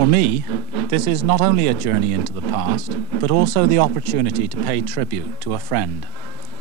For me, this is not only a journey into the past, but also the opportunity to pay tribute to a friend,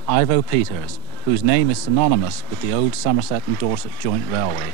Ivo Peters, whose name is synonymous with the old Somerset and Dorset Joint Railway.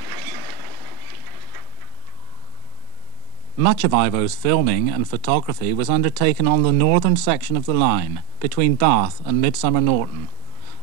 Much of Ivo's filming and photography was undertaken on the northern section of the line, between Bath and Midsummer Norton,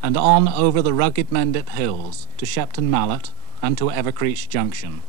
and on over the rugged Mendip Hills to Shepton Mallet and to Evercreech Junction.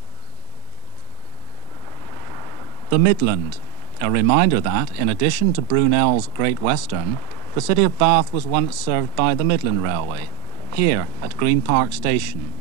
The Midland, a reminder that, in addition to Brunel's Great Western, the city of Bath was once served by the Midland Railway, here at Green Park Station,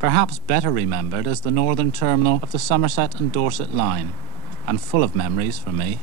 perhaps better remembered as the northern terminal of the Somerset and Dorset line, and full of memories for me.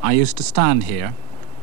I used to stand here,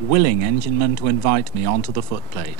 willing enginemen to invite me onto the footplate.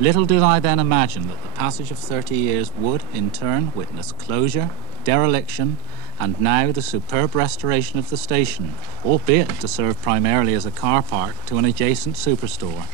Little did I then imagine that the passage of 30 years would, in turn, witness closure, dereliction, and now the superb restoration of the station, albeit to serve primarily as a car park to an adjacent superstore.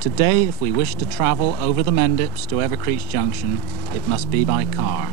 Today, if we wish to travel over the Mendips to Evercreech Junction, it must be by car.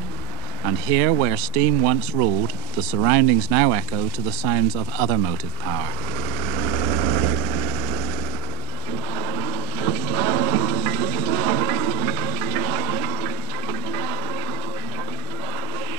And here, where steam once ruled, the surroundings now echo to the sounds of other motive power.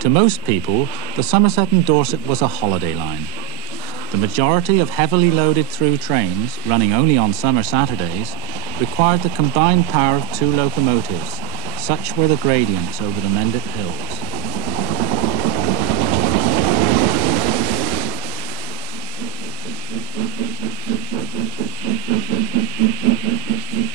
To most people, the Somerset and Dorset was a holiday line. The majority of heavily loaded through trains, running only on summer Saturdays, required the combined power of two locomotives. Such were the gradients over the Mendip Hills.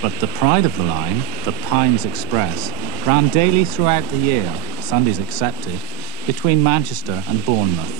But the pride of the line, the Pines Express, ran daily throughout the year, Sundays excepted, between Manchester and Bournemouth.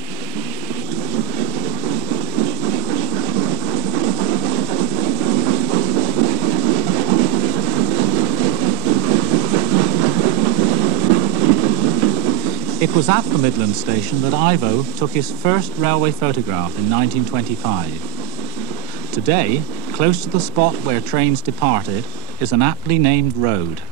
It was at the Midland station that Ivo took his first railway photograph in 1925. Today, close to the spot where trains departed, is an aptly named road.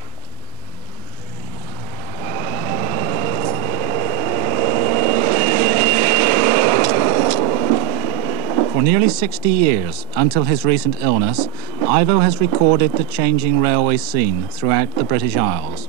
For nearly 60 years, until his recent illness, Ivo has recorded the changing railway scene throughout the British Isles.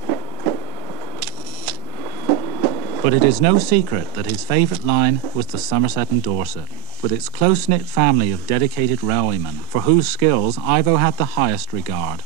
But it is no secret that his favourite line was the Somerset and Dorset, with its close-knit family of dedicated railwaymen, for whose skills Ivo had the highest regard.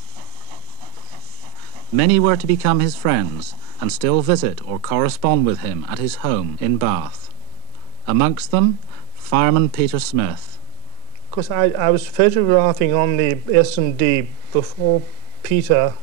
Many were to become his friends, and still visit or correspond with him at his home in Bath. Amongst them, fireman Peter Smith. Of course, I was photographing on the S&D before Peter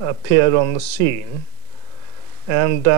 appeared on the scene, and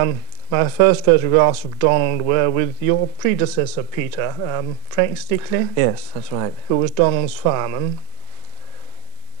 my first photographs of Donald were with your predecessor, Peter, Frank Stickley. Yes, that's right. Who was Donald's fireman.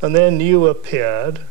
And then you appeared.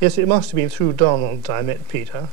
Yes, it must have been through Donald I met Peter.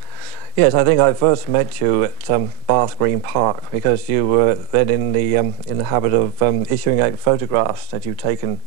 Yes, I think I first met you at Bath Green Park because you were then in the habit of issuing out photographs that you'd taken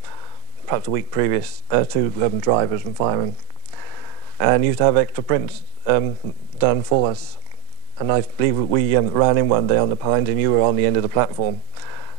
perhaps a week previous to drivers and firemen. And you used to have extra prints done for us. And I believe we ran in one day on the Pines and you were on the end of the platform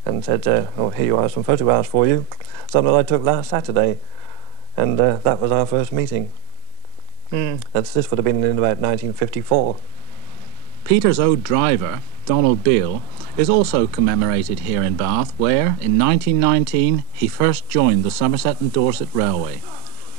and said, oh, here you are, some photographs for you. Something I took last Saturday. And that was our first meeting. This would have been in about 1954. Peter's old driver, Donald Beale, is also commemorated here in Bath, where, in 1919, he first joined the Somerset and Dorset Railway.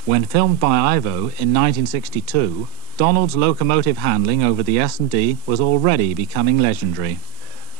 When filmed by Ivo in 1962, Donald's locomotive handling over the S&D was already becoming legendary.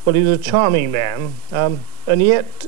Well, he was a charming man, and yet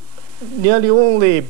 nearly all the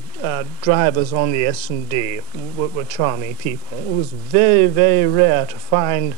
drivers on the S&D were charming people. It was very, very rare to find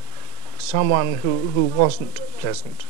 someone who wasn't pleasant.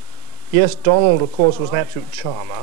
Yes, Donald, of course, was an absolute charmer.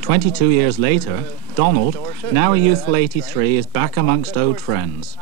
22 years later, Donald, now a youthful 83, is back amongst old friends.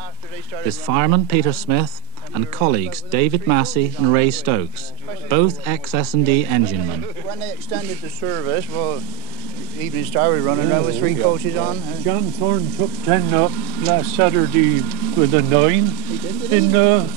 His fireman, Peter Smith, and colleagues David Massey and Ray Stokes, both ex-S&D enginemen. When they extended the service, well, Evening Star was running around with 3 coaches on. John Thorne took 10 up last Saturday with a 9. And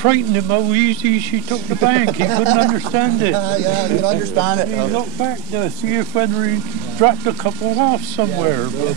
frightened him how easy she took the bank. He couldn't understand it. Yeah, I can understand it. He looked back to see if whether he dropped a couple off somewhere. But,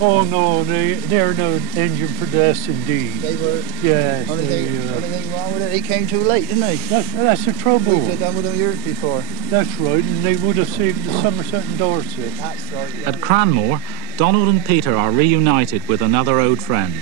oh no, they're no engine for the S&D. They were. Yes. Only thing wrong with it, he came too late, didn't he? That's the trouble. We've done with them years before. That's right, and they would have saved the Somerset and Dorset. That's right. Yeah. At Cranmore, Donald and Peter are reunited with another old friend.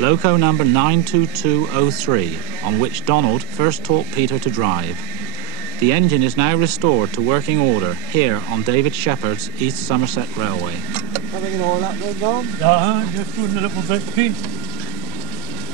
Loco number 92203, on which Donald first taught Peter to drive. The engine is now restored to working order here on David Shepherd's East Somerset Railway. Having an oil up there, Dom? Just doing a little bit, Pete.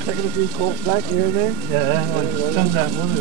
Taking a few corks back here and there? Yeah, I've done that one.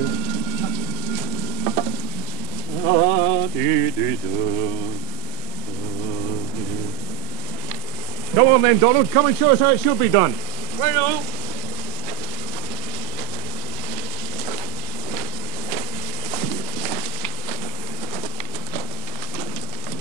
Go on then, Donald. Come and show us how it should be done. Right on.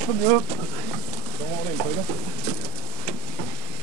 Come up. Go on in, Peter.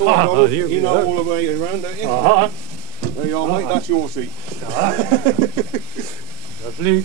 Go on, Donald. You know all the way around, don't you? There you are, mate. That's your seat. Lovely.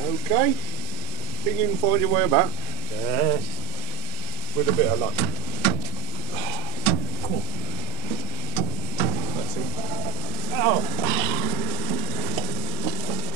Okay. Think you can find your way about? Yes. With a bit of luck. Cool. That's it. Oh.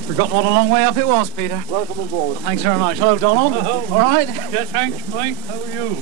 Forgotten what a long way up it was, Peter. Welcome aboard. Thanks very much. Hello, Donald. All right? Yeah, thanks, Mike. How are you?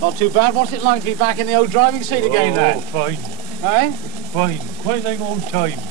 Not too bad. What's it like to be back in the old driving seat again, then? Fine. Eh? Fine. Quite like old times.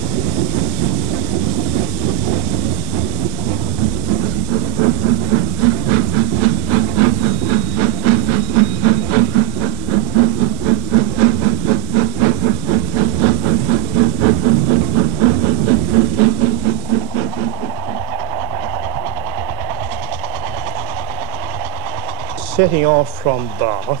Setting off from Bath,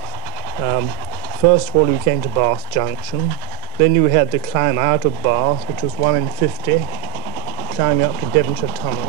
first of all we came to Bath Junction, then you had to climb out of Bath, which was 1 in 50, climbing up to Devonshire Tunnel.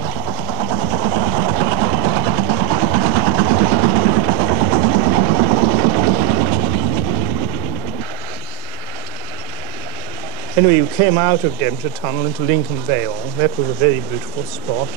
Anyway, you came out of Devonshire Tunnel into Lincoln Vale. That was a very beautiful spot.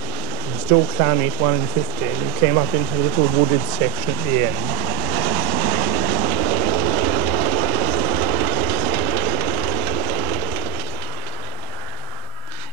Still climbing at 1 in 50, and you came up into a little wooded section at the end.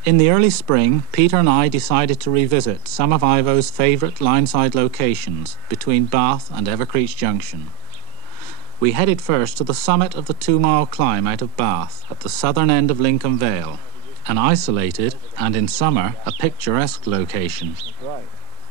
In the early spring, Peter and I decided to revisit some of Ivo's favourite lineside locations between Bath and Evercreech Junction. We headed first to the summit of the 2-mile climb out of Bath, at the southern end of Lincoln Vale, an isolated and, in summer, a picturesque location. Right.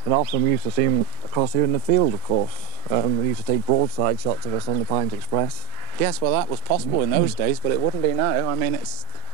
And often we used to see him across here in the field, of course. We used to take broadside shots of us on the Pines Express. Yes, well, that was possible in those days, but it wouldn't be now. I mean,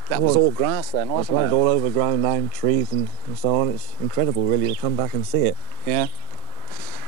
that was all grass then, wasn't it? It was all overgrown now, trees and so on. It's incredible, really, to come back and see it. Yeah.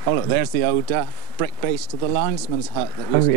Oh, look, there's the old brick base to the linesman's hut that was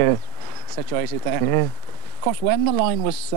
situated there. Yeah. Of course, when the line was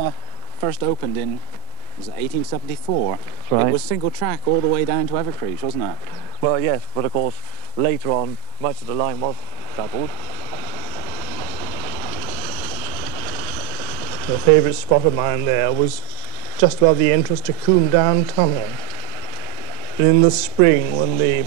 first opened in, was it 1874? Right. It was single track all the way down to Evercreech, wasn't it? Well, yes, but of course, later on, much of the line was doubled. The favourite spot of mine there was just above the entrance to Combe Down Tunnel. And in the spring, when the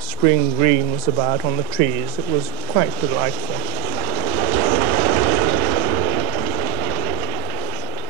spring green was about on the trees, it was quite delightful.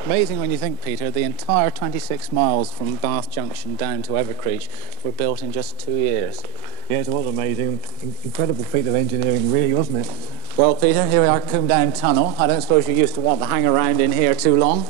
Amazing when you think, Peter, the entire 26 miles from Bath Junction down to Evercreech were built in just 2 years. Yes, it was amazing. Incredible feat of engineering, really, wasn't it? Well, Peter, here we are at Combe Down Tunnel. I don't suppose you used to want to hang around in here too long?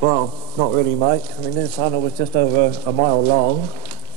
Well, not really, mate. I mean, this tunnel was just over a mile long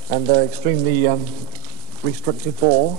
and extremely restricted bore.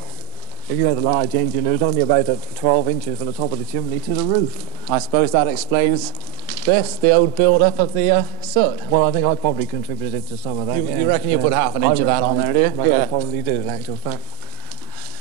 If you had a large engine, it was only about 12 inches from the top of the chimney to the roof. I suppose that explains this, the old build-up of the soot. Well, I think I probably contributed to some of that. You reckon you put half an inch of that on there, do you? I probably do, in actual fact.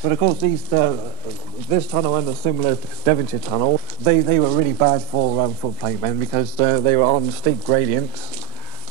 But of course, this tunnel and the similar Devonshire tunnel, they were really bad for footplatemen because they were on steep gradients.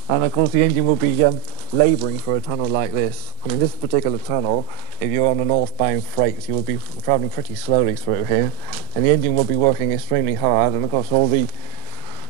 And of course, the engine will be labouring for a tunnel like this. I mean, this particular tunnel, if you're on a northbound freight, you will be travelling pretty slowly through here. And the engine will be working extremely hard. And of course, all the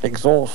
exhaust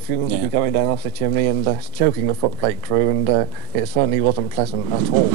fumes will be going down off the chimney and choking the footplate crew. And it certainly wasn't pleasant at all.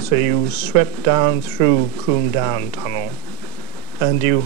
So you swept down through Combe Down Tunnel and you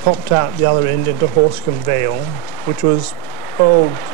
popped out the other end into Horsecombe Vale, which was,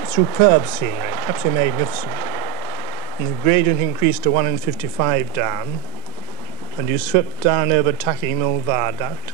superb scenery, absolutely magnificent. And the gradient increased to 1 in 55 down, and you swept down over Tucking Mill Viaduct,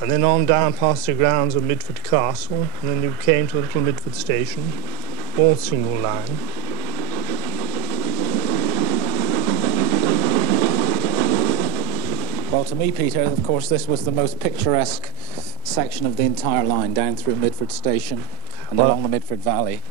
and then on down past the grounds of Midford Castle, and then you came to the little Midford station, all single line. Well, to me, Peter, of course, this was the most picturesque section of the entire line, down through Midford Station and along the Midford Valley.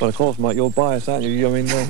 Well, of course, mate, you're biased, aren't you? I mean, you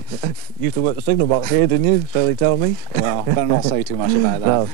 used to work the signal box here, didn't you? So they tell me. Well, better not say too much about that. No.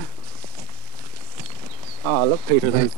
Ah, look, Peter, they've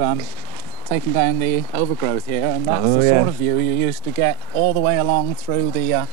taken down the overgrowth here, and that's the sort of view you used to get all the way along through the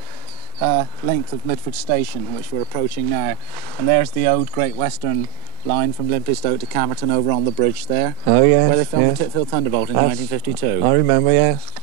length of Midford Station, which we're approaching now. And there's the old Great Western line from Limpingstoke to Camerton over on the bridge there. Oh, yes. Where they filmed the Titfield Thunderbolt in 1952. I remember, yes.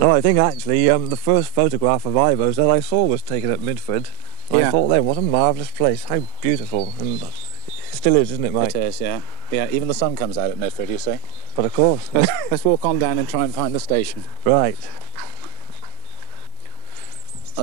No, I think actually the first photograph of Ivo's that I saw was taken at Midford. I thought then, what a marvellous place, how beautiful. And it still is, isn't it, mate? It is, yeah. Yeah, even the sun comes out at Midford, you see. But of course. Let's walk on down and try and find the station. Right.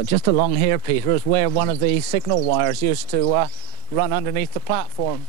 Just along here, Peter, is where one of the signal wires used to run underneath the platform.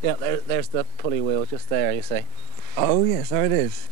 Yeah, there's the pulley wheel just there, you see. Oh, yes, there it is.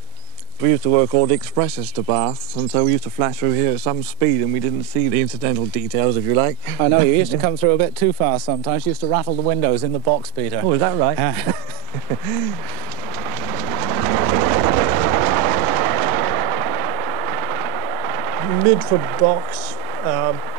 We used to work all the expresses to Bath, and so we used to flash through here at some speed, and we didn't see the incidental details, if you like. I know, you used to come through a bit too fast sometimes. You used to rattle the windows in the box, Peter. Oh, is that right? Midford box,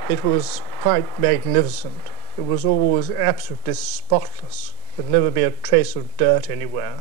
it was quite magnificent. It was always absolutely spotless. There'd never be a trace of dirt anywhere.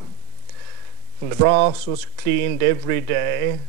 And the brass was cleaned every day,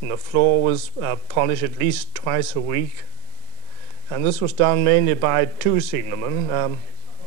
and the floor was polished at least twice a week. And this was done mainly by two signalmen,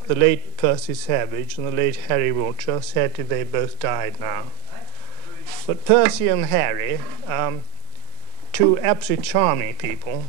the late Percy Savage and the late Harry Wiltshire. Sadly, they both died now. But Percy and Harry, two absolutely charming people,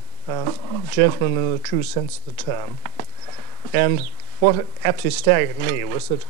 gentlemen in the true sense of the term. And what absolutely staggered me was that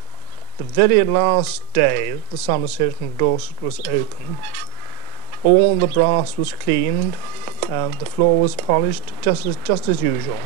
the very last day the Somerset and Dorset was open, all the brass was cleaned, the floor was polished, just as usual.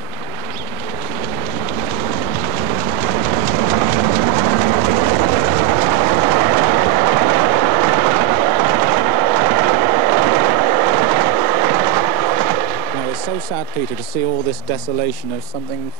it's so sad, Peter, to see all this desolation of something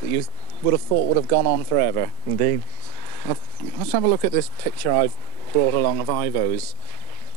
that you would have thought would have gone on forever. Indeed. Let's have a look at this picture I've brought along of Ivo's.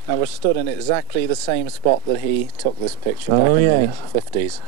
Now, we're stood in exactly the same spot that he took this picture back in the 50s.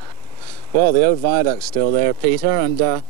Well, the old viaduct's still there, Peter, and the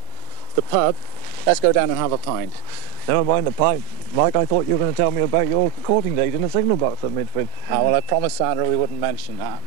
pub. Let's go down and have a pint. Never mind the pint. Mike, I thought you were going to tell me about your courting days in the signal box at Midford. Ah, well, I promised Sandra we wouldn't mention that.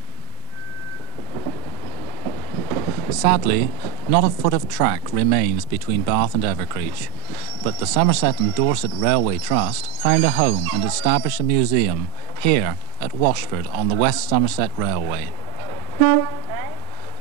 Sadly, not a foot of track remains between Bath and Evercreech, but the Somerset and Dorset Railway Trust found a home and established a museum here at Washford on the West Somerset Railway.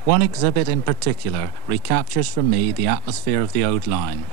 One exhibit in particular recaptures for me the atmosphere of the old line.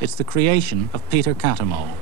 It's the creation of Peter Cattermole.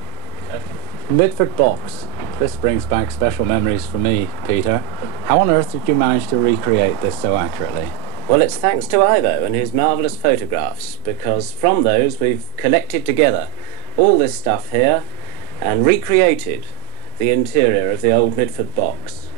Midford box. This brings back special memories for me, Peter. How on earth did you manage to recreate this so accurately? Well, it's thanks to Ivo and his marvellous photographs, because from those we've collected together all this stuff here and recreated the interior of the old Midford box,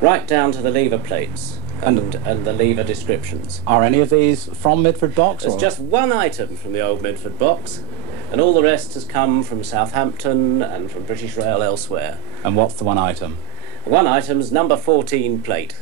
right down to the lever plates and the lever descriptions. Are any of these from Midford box? There's just one item from the old Midford box, and all the rest has come from Southampton and from British Rail elsewhere. And what's the one item? One item's number 14 plate.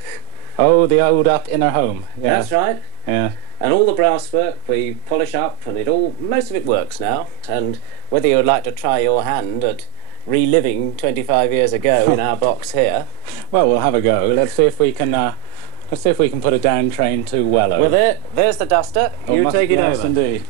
Oh, the old up inner home. Yeah. That's right. Yeah. And all the brass work we polish up, and most of it works now. And whether you would like to try your hand at reliving 25 years ago in our box here. Well, we'll have a go. Let's see if we can put a down train to Wellow. Well, there's the duster. Oh, you take it yes, over. Indeed.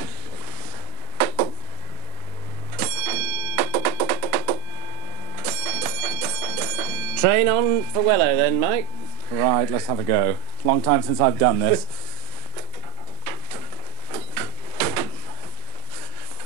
Train on for Wellow then, Mike. Right, let's have a go. Long time since I've done this.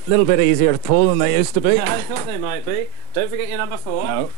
A little bit easier to pull than they used to be. Yeah, I thought they might be. Don't forget your number 4. No.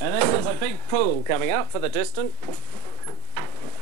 And then there's a big pull coming up for the distant.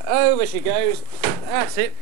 Over she goes. That's it.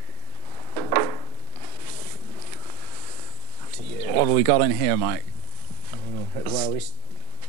What have we got in here, Mike? Well,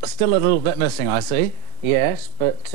Still a little bit missing, I see. yes, but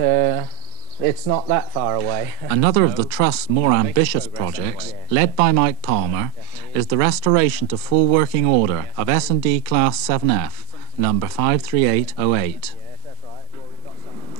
it's not that far away. Another of the Trust's more ambitious projects, led by Mike Palmer, is the restoration to full working order of S&D Class 7F, number 53808.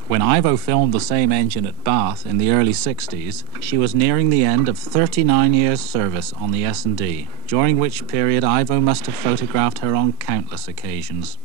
When Ivo filmed the same engine at Bath in the early 60s, she was nearing the end of 39 years' service on the S&D, during which period Ivo must have photographed her on countless occasions.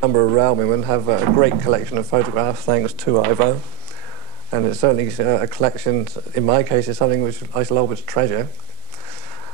A number of railmen have a great collection of photographs thanks to Ivo, and it's certainly a collection, in my case, is something which I shall always treasure.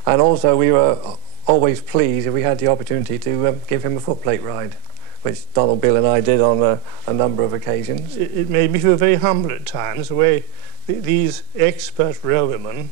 And also we were always pleased if we had the opportunity to give him a footplate ride, which Donald Beale and I did on a number of occasions. It made me feel very humble at times, the way these expert railwaymen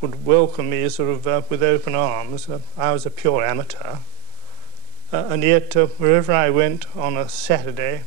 would welcome me sort of with open arms. I was a pure amateur. And yet, wherever I went on a Saturday,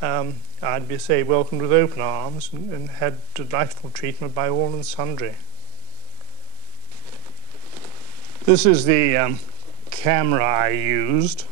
I'd be, say, welcomed with open arms and had delightful treatment by all and sundry. This is the camera I used,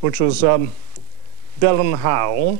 which was Bell and Howell,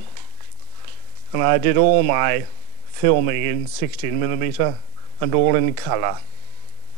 and I did all my filming in 16mm and all in colour.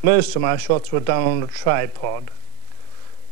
Most of my shots were done on a tripod.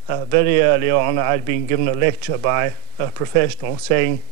Very early on, I'd been given a lecture by a professional saying,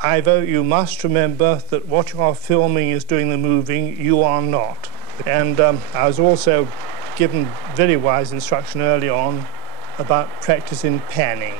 Ivo, you must remember that what you are filming is doing the moving, you are not. And I was also given very wise instruction early on about practicing panning.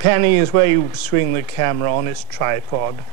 Panning is where you swing the camera on its tripod,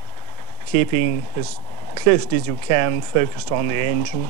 keeping as closely as you can focused on the engine.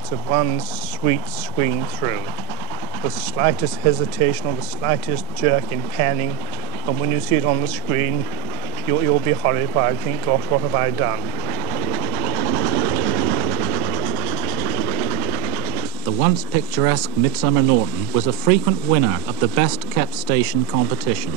It's a one sweet swing through. The slightest hesitation or the slightest jerk in panning, and when you see it on the screen, you'll be horrified, think, gosh, what have I done? The once picturesque Midsummer Norton was a frequent winner of the Best Kept Station competition,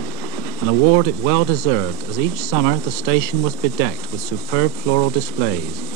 an award it well deserved, as each summer the station was bedecked with superb floral displays.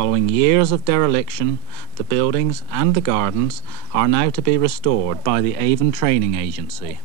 following years of dereliction, the buildings and the gardens are now to be restored by the Avon Training Agency.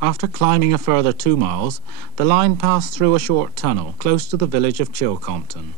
After climbing a further 2 miles, the line passed through a short tunnel close to the village of Chilcompton.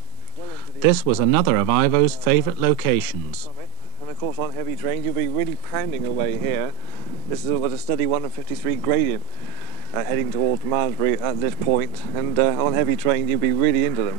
This was another of Ivo's favourite locations. And of course on heavy trains you'll be really pounding away here. This was a steady 153 gradient heading towards Malmesbury at this point, and on heavy train you'll be really into them.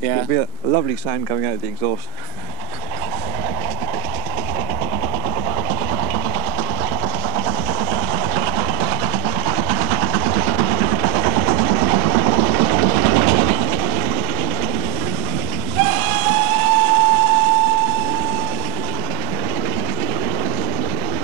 Yeah. It'll be a lovely sound coming out of the exhaust.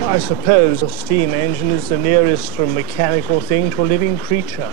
I suppose a steam engine is the nearest from mechanical thing to a living creature.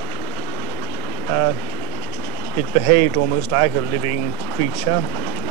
It behaved almost like a living creature.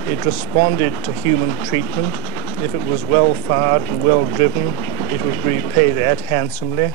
It responded to human treatment. If it was well fired and well driven, it would repay that handsomely.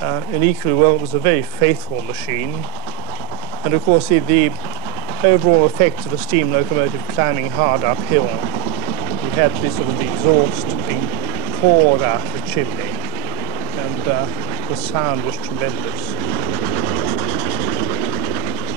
And equally well, it was a very faithful machine. And of course, the overall effect of a steam locomotive climbing hard uphill, you had this sort of exhaust being poured out the chimney, and the sound was tremendous.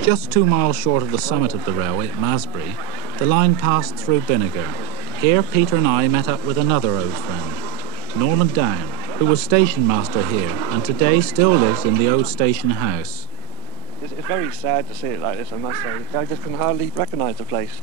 Just 2 miles short of the summit of the railway at Masbury, the line passed through Vinegar. Here Peter and I met up with another old friend, Norman Down, who was station master here and today still lives in the old station house. It's very sad to see it like this, I must say. I just can hardly recognise the place.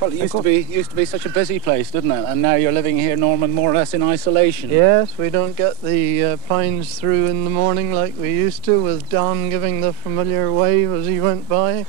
Well, it used to be such a busy place, didn't it? And now you're living here, Norman, more or less in isolation. Yes, we don't get the pines through in the morning like we used to, with Don giving the familiar wave as he went by.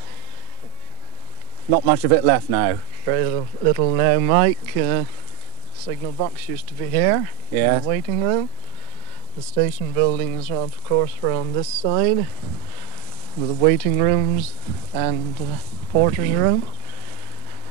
Not much of it left now. Very little now, Mike. Signal box used to be here. Yeah. The waiting room. The station buildings are, of course, were on this side, with the waiting rooms and porter's room.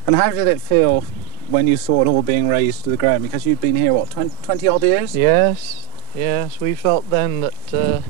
And how did it feel when you saw it all being razed to the ground? Because you'd been here, what, 20 odd years? Yes, yes. We felt then that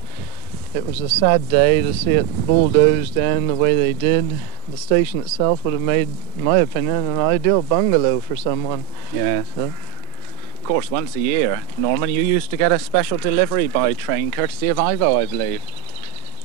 it was a sad day to see it bulldozed down the way they did. The station itself would have made, in my opinion, an ideal bungalow for someone. Yeah. So. Of course, once a year, Norman, you used to get a special delivery by train, courtesy of Ivo, I believe.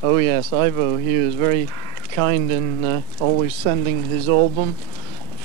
Oh yes, Ivo. He was very kind in always sending his album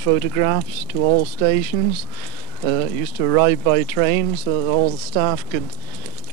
photographs to all stations. It used to arrive by train so that all the staff could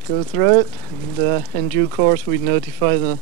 go through it, and in due course we'd notify the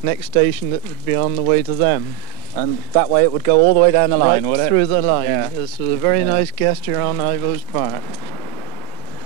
next station that would be on the way to them. And that way it would go all the way down the line, right would it? Through the line. Yeah. This was a very nice gesture on Ivo's part.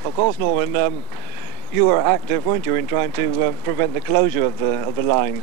Of course, Norman, you were active, weren't you, in trying to prevent the closure of the line?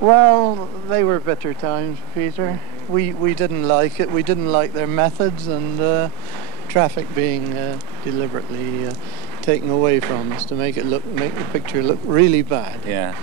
Well, they were bitter times, Peter. We didn't like it. We didn't like their methods, and traffic being deliberately taken away from us to make the picture look really bad. Yeah.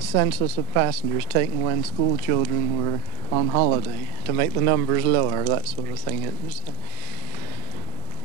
Census of passengers taken when school children were on holiday to make the numbers lower, that sort of thing. It was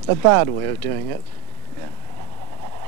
a bad way of doing it.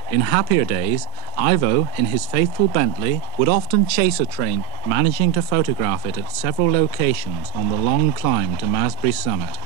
In happier days, Ivo, in his faithful Bentley, would often chase a train, managing to photograph it at several locations on the long climb to Masbury summit.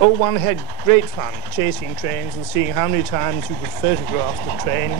Oh, one had great fun chasing trains and seeing how many times you could photograph the train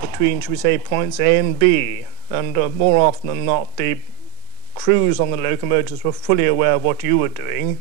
between, shall we say, points A and B. And more often than not, the crews on the locomotives were fully aware of what you were doing.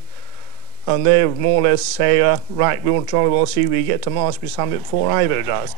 And they would more or less say, right, we'll jolly well see we get to Masbury summit before Ivo does.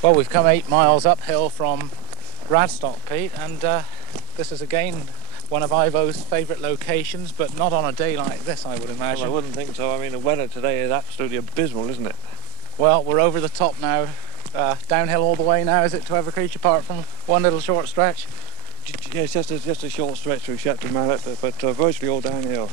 Well, we've come 8 miles uphill from Radstock, Pete, and this is again one of Ivo's favourite locations, but not on a day like this, I would imagine. Well, I wouldn't think so. I mean, the weather today is absolutely abysmal, isn't it? Well, we're over the top now. Downhill all the way now, is it, to Evercreech, apart from one little short stretch? Yeah, it's just a short stretch through Shepton Mallet, but virtually all downhill.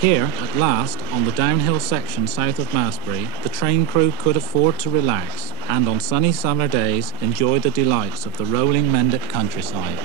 Here, at last, on the downhill section south of Masbury, the train crew could afford to relax and on sunny summer days enjoy the delights of the rolling Mendip countryside.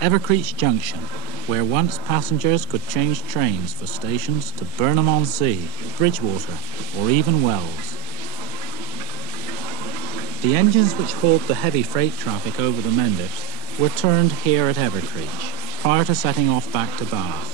Evercreech Junction, where once passengers could change trains for stations to Burnham-on-Sea, Bridgwater, or even Wells. The engines which hauled the heavy freight traffic over the Mendips were turned here at Evercreech, prior to setting off back to Bath.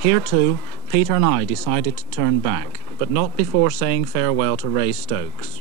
Here too, Peter and I decided to turn back, but not before saying farewell to Ray Stokes.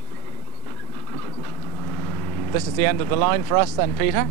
This is the end of the line for us then, Peter?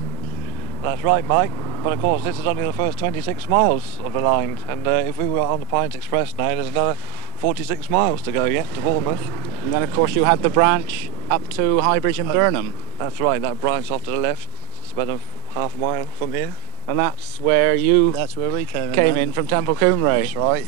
That's right, Mike. But of course, this is only the first 26 miles of the line, and if we were on the Pines Express now, there's another 46 miles to go yet to Bournemouth. And then, of course, you had the branch up to Highbridge and Burnham. That's right, that branch off to the left. It's about a half a mile from here. And that's where you we came in from Temple Coombe. That's right.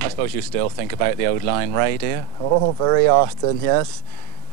I suppose you still think about the old line, Ray, do you? Oh, very often, yes.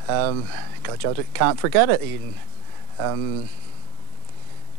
God, I can't forget it even.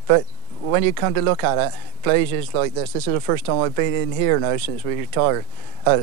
But when you come to look at it, places like this is the first time I've been in here now since we retired,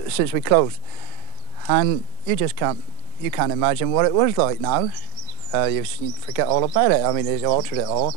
since we closed. And you just can't imagine what it was like now. You forget all about it. I mean, they've altered it all.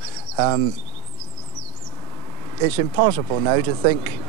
It's impossible now to think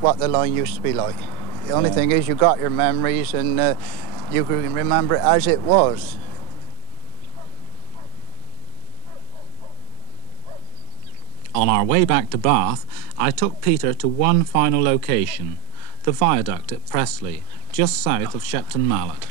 what the line used to be like. The only thing is you've got your memories and you can remember it as it was. On our way back to Bath, I took Peter to one final location, the viaduct at Pressley, just south of Shepton Mallet.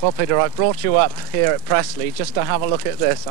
Well, Peter, I've brought you up here at Pressley just to have a look at this.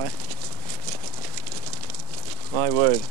My word.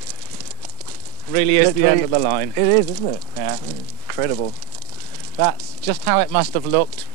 Really is the end of the line. It is, isn't it? Yeah. Incredible. That's just how it must have looked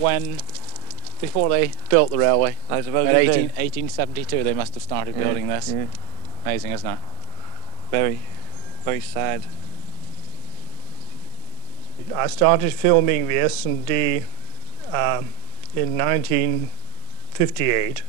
before they built the railway. I suppose in 1872 they must have started building this. Yeah. Amazing, isn't it? Very, very sad. I started filming the S&D in 1958,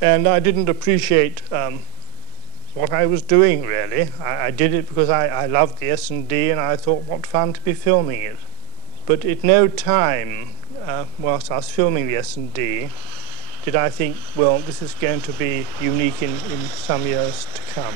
and I didn't appreciate what I was doing, really. I did it because I loved the S&D and I thought what fun to be filming it. But at no time whilst I was filming the S&D did I think, well, this is going to be unique in some years to come.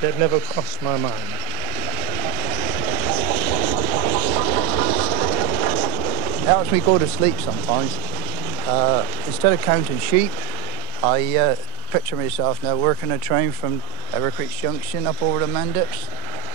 That never crossed my mind. It helps me go to sleep sometimes. Instead of counting sheep, I picture myself now working a train from Evercreech Junction up over the Mendips.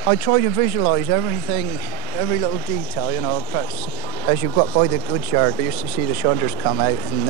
I try to visualise everything, every little detail, you know. Perhaps as you got by the goods yard, I used to see the shunters come out and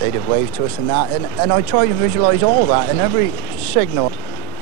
they'd have waved to us and that. And I try to visualise all that in every signal.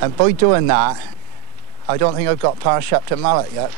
And by doing that, I don't think I've got past Shepton Mallet yet.